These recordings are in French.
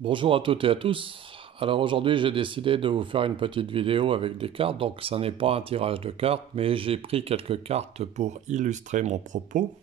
Bonjour à toutes et à tous. Alors aujourd'hui j'ai décidé de vous faire une petite vidéo avec des cartes, donc ça n'est pas un tirage de cartes, mais j'ai pris quelques cartes pour illustrer mon propos.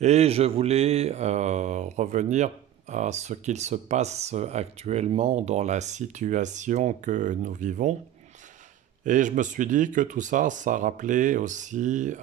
Et je voulais revenir à ce qu'il se passe actuellement dans la situation que nous vivons. Et je me suis dit que tout ça, ça rappelait aussi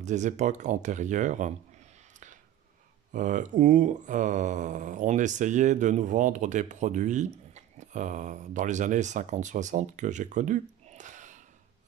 des époques antérieures où on essayait de nous vendre des produits dans les années 50-60 que j'ai connues.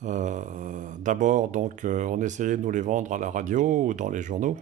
D'abord, donc, on essayait de nous les vendre à la radio ou dans les journaux,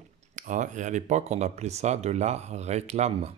hein, et à l'époque, on appelait ça de la réclame.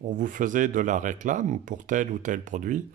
On vous faisait de la réclame pour tel ou tel produit,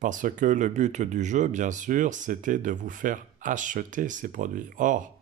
parce que le but du jeu, bien sûr, c'était de vous faire acheter ces produits. Or,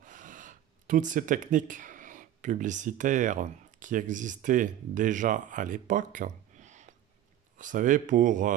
toutes ces techniques publicitaires qui existaient déjà à l'époque, vous savez, pour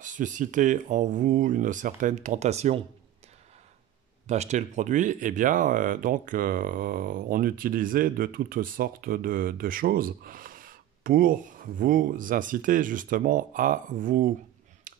susciter en vous une certaine tentation d'acheter le produit, eh bien, on utilisait de toutes sortes de choses pour vous inciter justement à vous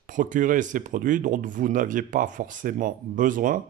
procurer ces produits dont vous n'aviez pas forcément besoin,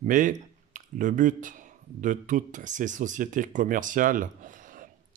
mais le but de toutes ces sociétés commerciales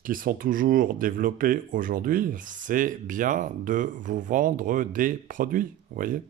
qui sont toujours développées aujourd'hui, c'est bien de vous vendre des produits, vous voyez.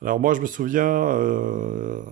Alors moi je me souviens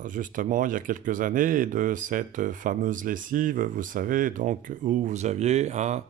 justement il y a quelques années de cette fameuse lessive, vous savez, donc où vous aviez un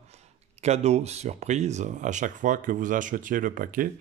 cadeau surprise à chaque fois que vous achetiez le paquet.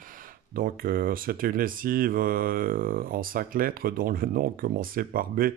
Donc c'était une lessive en 5 lettres dont le nom commençait par B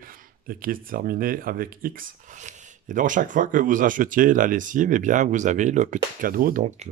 et qui se terminait avec X. Et donc chaque fois que vous achetiez la lessive, eh bien vous avez le petit cadeau, donc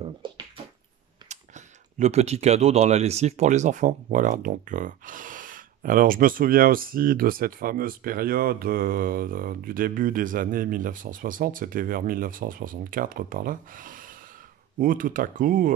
le petit cadeau dans la lessive pour les enfants. Voilà, donc alors je me souviens aussi de cette fameuse période du début des années 1960, c'était vers 1964 par là, où tout à coup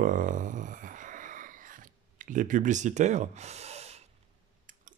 les publicitaires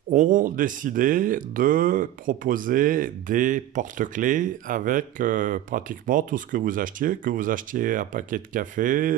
ont décidé de proposer des porte-clés avec pratiquement tout ce que vous achetiez un paquet de café,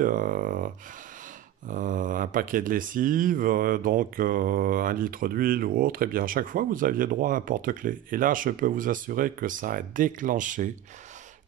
un paquet de lessive, un litre d'huile ou autre, et bien à chaque fois vous aviez droit à un porte-clés. Et là, je peux vous assurer que ça a déclenché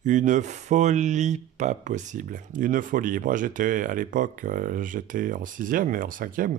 une folie pas possible, une folie. Et moi, j'étais à l'époque, j'étais en sixième et en cinquième.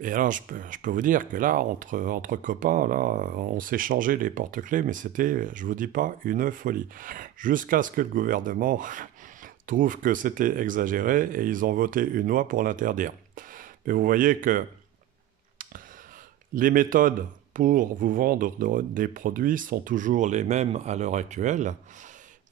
Et alors, je peux vous dire que là, entre copains, là, on s'est changé les porte-clés, mais c'était, je vous dis pas, une folie. Jusqu'à ce que le gouvernement trouve que c'était exagéré et ils ont voté une loi pour l'interdire. Mais vous voyez que les méthodes pour vous vendre des produits sont toujours les mêmes à l'heure actuelle.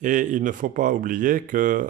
Et il ne faut pas oublier que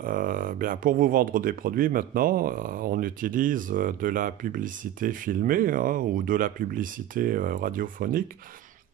bien, pour vous vendre des produits maintenant, on utilise de la publicité filmée, hein, ou de la publicité radiophonique,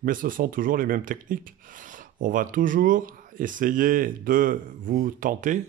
mais ce sont toujours les mêmes techniques. On va toujours essayer de vous tenter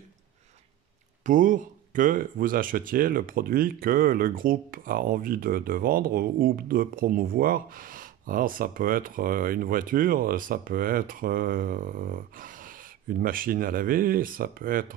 pour que vous achetiez le produit que le groupe a envie de vendre ou de promouvoir. Alors, ça peut être une voiture, ça peut être une machine à laver, ça peut être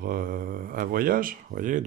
un voyage, vous voyez,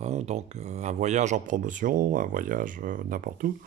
un voyage en promotion, un voyage n'importe où.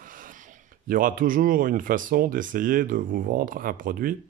Il y aura toujours une façon d'essayer de vous vendre un produit.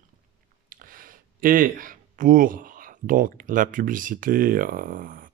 Et pour donc la publicité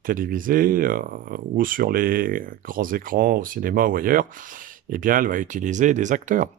télévisée ou sur les grands écrans au cinéma ou ailleurs, eh bien, elle va utiliser des acteurs.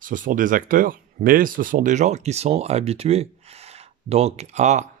Ce sont des acteurs, mais ce sont des gens qui sont habitués donc à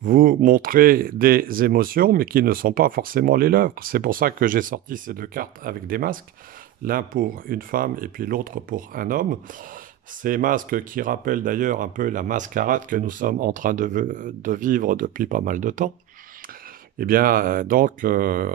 vous montrer des émotions, mais qui ne sont pas forcément les leurs. C'est pour ça que j'ai sorti ces deux cartes avec des masques, l'un pour une femme et puis l'autre pour un homme. Ces masques qui rappellent d'ailleurs un peu la mascarade que nous sommes en train de vivre depuis pas mal de temps. Eh bien,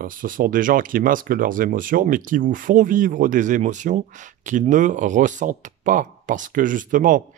ce sont des gens qui masquent leurs émotions, mais qui vous font vivre des émotions qu'ils ne ressentent pas, parce que justement,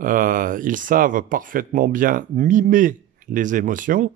ils savent parfaitement bien mimer les émotions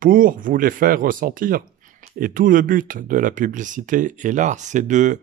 pour vous les faire ressentir. Et tout le but de la publicité est là, c'est de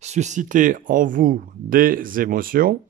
susciter en vous des émotions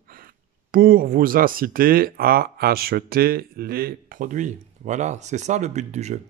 pour vous inciter à acheter les produits. Voilà, c'est ça le but du jeu.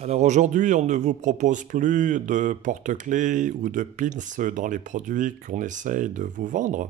Alors aujourd'hui, on ne vous propose plus de porte-clés ou de pins dans les produits qu'on essaye de vous vendre,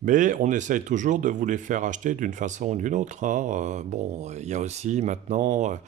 mais on essaye toujours de vous les faire acheter d'une façon ou d'une autre, hein. Bon, il y a aussi maintenant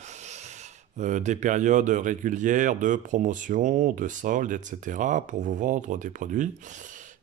des périodes régulières de promotion, de soldes, etc. pour vous vendre des produits.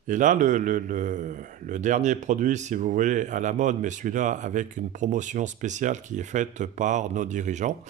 Et là, le dernier produit, si vous voulez, à la mode, mais celui-là avec une promotion spéciale qui est faite par nos dirigeants,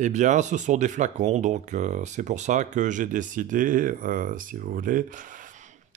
eh bien, ce sont des flacons. Donc, c'est pour ça que j'ai décidé, si vous voulez,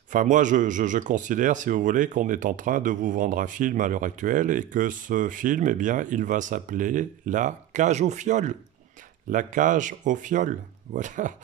enfin, moi, je considère, si vous voulez, qu'on est en train de vous vendre un film à l'heure actuelle et que ce film, eh bien, il va s'appeler La cage aux fioles. La cage aux fioles. Voilà.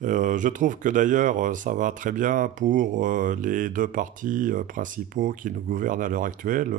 Je trouve que d'ailleurs, ça va très bien pour les deux partis principaux qui nous gouvernent à l'heure actuelle.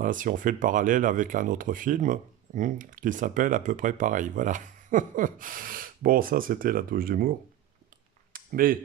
Hein, si on fait le parallèle avec un autre film qui s'appelle à peu près pareil. Voilà. Bon, ça, c'était la touche d'humour. Mais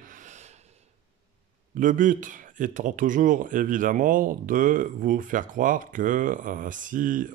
le but étant toujours évidemment de vous faire croire que si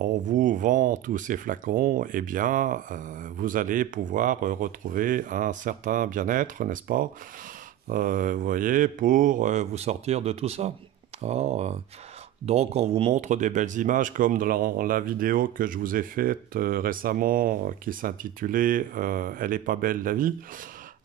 on vous vend tous ces flacons, eh bien vous allez pouvoir retrouver un certain bien-être, n'est-ce pas? Vous voyez, pour vous sortir de tout ça. Hein, donc on vous montre des belles images comme dans la vidéo que je vous ai faite récemment qui s'intitulait Elle est pas belle la vie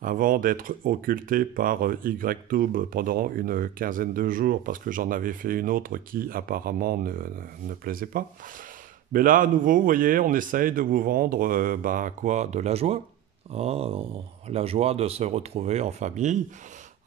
avant d'être occulté par YTube pendant une quinzaine de jours, parce que j'en avais fait une autre qui apparemment ne plaisait pas. Mais là, à nouveau, vous voyez, on essaye de vous vendre ben, quoi? De la joie. Hein, la joie de se retrouver en famille.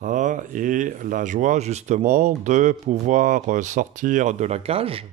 Hein, et la joie justement de pouvoir sortir de la cage,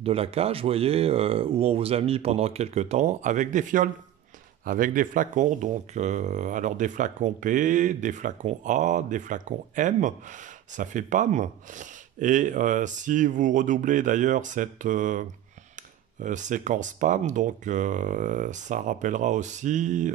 vous voyez, où on vous a mis pendant quelque temps avec des fioles avec des flacons. Donc, alors des flacons P, des flacons A, des flacons M, ça fait PAM. Et si vous redoublez d'ailleurs cette séquence PAM, donc ça rappellera aussi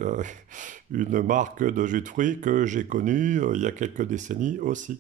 une marque de jus de fruits que j'ai connue il y a quelques décennies aussi.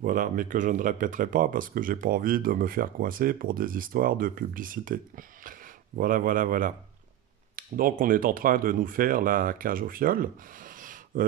Voilà, mais que je ne répéterai pas parce que j'ai pas envie de me faire coincer pour des histoires de publicité. Voilà, voilà, voilà. Donc on est en train de nous faire la cage aux fioles.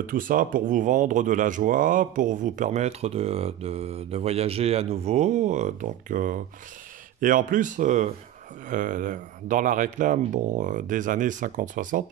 Tout ça pour vous vendre de la joie, pour vous permettre de voyager à nouveau. Et en plus, dans la réclame bon, des années 50-60,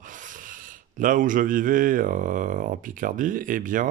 là où je vivais en Picardie, eh bien,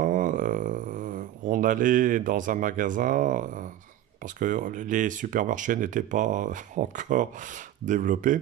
on allait dans un magasin, parce que les supermarchés n'étaient pas encore développés.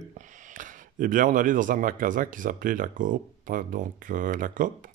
Eh bien, on allait dans un magasin qui s'appelait la Coop, hein, donc la Coop.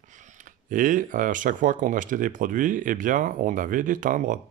Et à chaque fois qu'on achetait des produits, eh bien, on avait des timbres.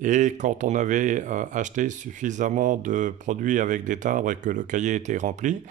Et quand on avait acheté suffisamment de produits avec des timbres et que le cahier était rempli,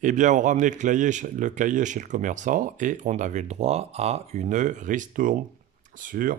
eh bien, on ramenait le cahier chez le commerçant et on avait le droit à une ristourne sur,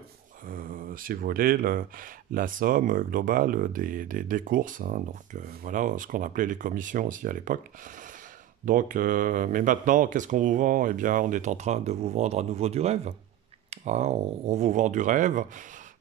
si vous voulez, la somme globale des courses, hein. Donc, voilà ce qu'on appelait les commissions aussi à l'époque. Donc, mais maintenant, qu'est-ce qu'on vous vend? Eh bien, on est en train de vous vendre à nouveau du rêve. Hein, on vous vend du rêve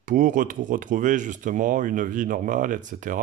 pour retrouver justement une vie normale, etc.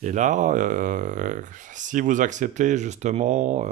Et là, si vous acceptez justement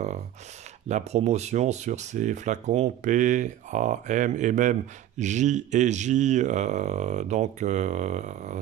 la promotion sur ces flacons P, A, M et même J et J, donc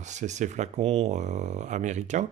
c'est ces flacons américains,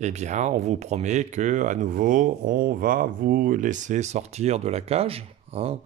eh bien, on vous promet que à nouveau, on va vous laisser sortir hein,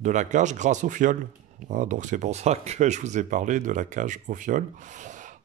de la cage grâce au fiol. Hein, donc c'est pour ça que je vous ai parlé de la cage au fiol.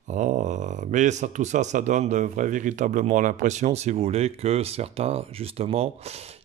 Hein, mais ça, tout ça, ça donne véritablement l'impression, si vous voulez, que certains, justement,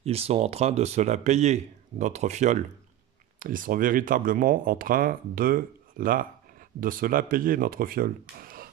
ils sont en train de se la payer, notre fiole. Ils sont véritablement en train de se la payer, notre fiole.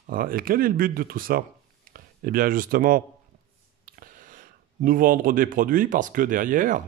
Hein, et quel est le but de tout ça? Eh bien, justement, nous vendre des produits parce que derrière,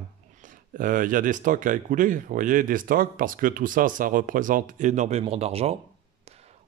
il y a des stocks à écouler. Vous voyez, des stocks parce que tout ça, ça représente énormément d'argent.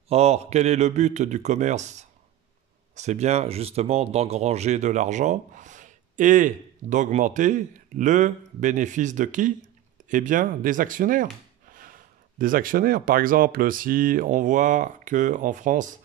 Or, quel est le but du commerce? C'est bien justement d'engranger de l'argent et d'augmenter le bénéfice de qui? Eh bien, des actionnaires. Des actionnaires. Par exemple, si on voit qu'en France,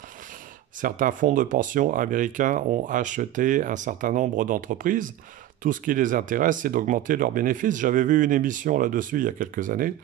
certains fonds de pension américains ont acheté un certain nombre d'entreprises, Tout ce qui les intéresse, c'est d'augmenter leurs bénéfices. J'avais vu une émission là-dessus il y a quelques années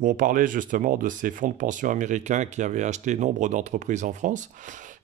où on parlait justement de ces fonds de pension américains qui avaient acheté nombre d'entreprises en France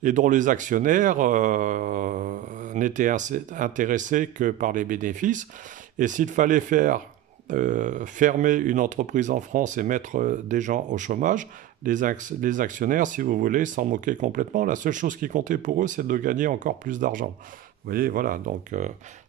et dont les actionnaires n'étaient intéressés que par les bénéfices. Et s'il fallait fermer une entreprise en France et mettre des gens au chômage, les actionnaires, si vous voulez, s'en moquaient complètement. La seule chose qui comptait pour eux, c'est de gagner encore plus d'argent. Vous voyez, voilà, donc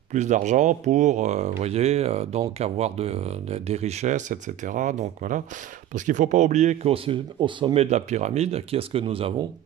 plus d'argent pour, vous voyez, donc avoir des richesses, etc. Donc voilà, parce qu'il ne faut pas oublier qu'au sommet de la pyramide, qui est-ce que nous avons?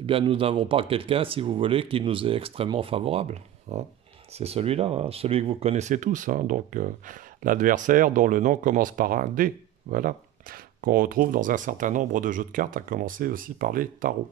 Eh bien, nous n'avons pas quelqu'un, si vous voulez, qui nous est extrêmement favorable, hein. C'est celui-là, hein, celui que vous connaissez tous, hein, donc l'adversaire dont le nom commence par un D, voilà, qu'on retrouve dans un certain nombre de jeux de cartes, à commencer aussi par les tarots.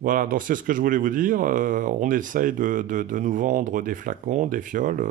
Voilà, donc c'est ce que je voulais vous dire. On essaye de nous vendre des flacons, des fioles.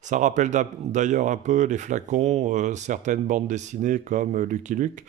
Ça rappelle d'ailleurs un peu les flacons, certaines bandes dessinées comme Lucky Luke,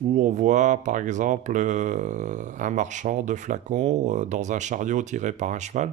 où on voit par exemple un marchand de flacons dans un chariot tiré par un cheval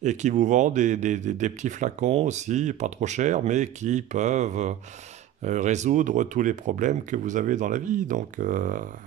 et qui vous vend des petits flacons aussi, pas trop chers, mais qui peuvent résoudre tous les problèmes que vous avez dans la vie. Donc,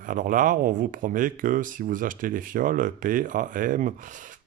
alors là, on vous promet que si vous achetez les fioles P, A, M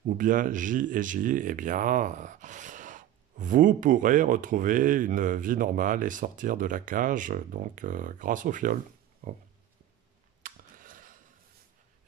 ou bien J et J, eh bien, vous pourrez retrouver une vie normale et sortir de la cage, donc grâce aux fioles. Bon.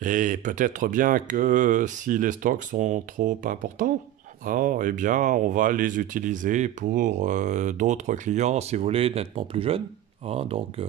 Et peut-être bien que si les stocks sont trop importants, hein, eh bien, on va les utiliser pour d'autres clients, si vous voulez, nettement plus jeunes, hein, donc,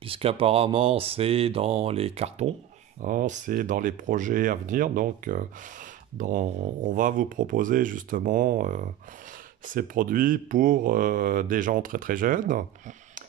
puisqu'apparemment, c'est dans les cartons, hein, c'est dans les projets à venir. Donc, on va vous proposer justement ces produits pour des gens très très jeunes.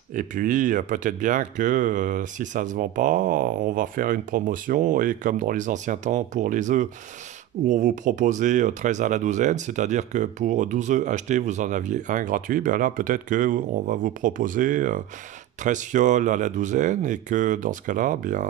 Et puis, peut-être bien que si ça ne se vend pas, on va faire une promotion. Et comme dans les anciens temps pour les œufs, où on vous proposait 13 à la douzaine, c'est-à-dire que pour 12 œufs achetés, vous en aviez un gratuit, bien là, peut-être qu'on va vous proposer 13 fioles à la douzaine, et que dans ce cas-là, bien,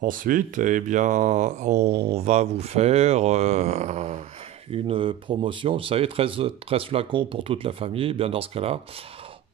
ensuite, eh bien, on va vous faire une promotion. Vous savez, 13 flacons pour toute la famille, eh bien dans ce cas-là,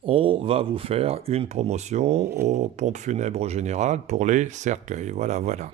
on va vous faire une promotion aux pompes funèbres générales pour les cercueils. Voilà, voilà.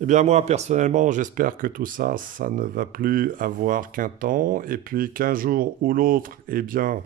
Eh bien moi personnellement j'espère que tout ça, ça ne va plus avoir qu'un temps et puis qu'un jour ou l'autre, eh bien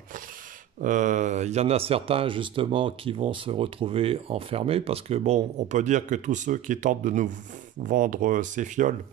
il y en a certains justement qui vont se retrouver enfermés parce que bon, on peut dire que tous ceux qui tentent de nous vendre ces fioles,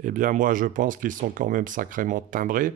eh bien moi je pense qu'ils sont quand même sacrément timbrés.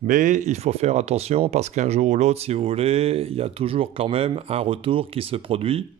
Mais il faut faire attention parce qu'un jour ou l'autre, si vous voulez, il y a toujours quand même un retour qui se produit.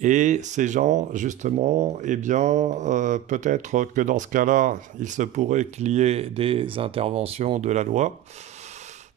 Et ces gens, justement, eh bien, peut-être que dans ce cas-là, il se pourrait qu'il y ait des interventions de la loi.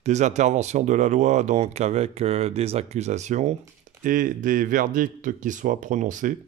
Des interventions de la loi, donc avec des accusations et des verdicts qui soient prononcés.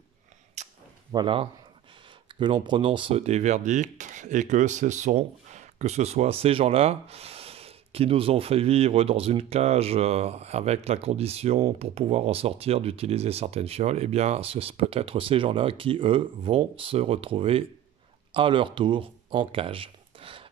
Voilà, que l'on prononce des verdicts et que ce soit ces gens-là qui nous ont fait vivre dans une cage avec la condition pour pouvoir en sortir d'utiliser certaines fioles, eh bien c'est peut-être ces gens-là qui, eux, vont se retrouver à leur tour en cage.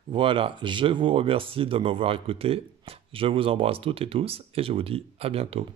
Voilà, je vous remercie de m'avoir écouté, je vous embrasse toutes et tous et je vous dis à bientôt.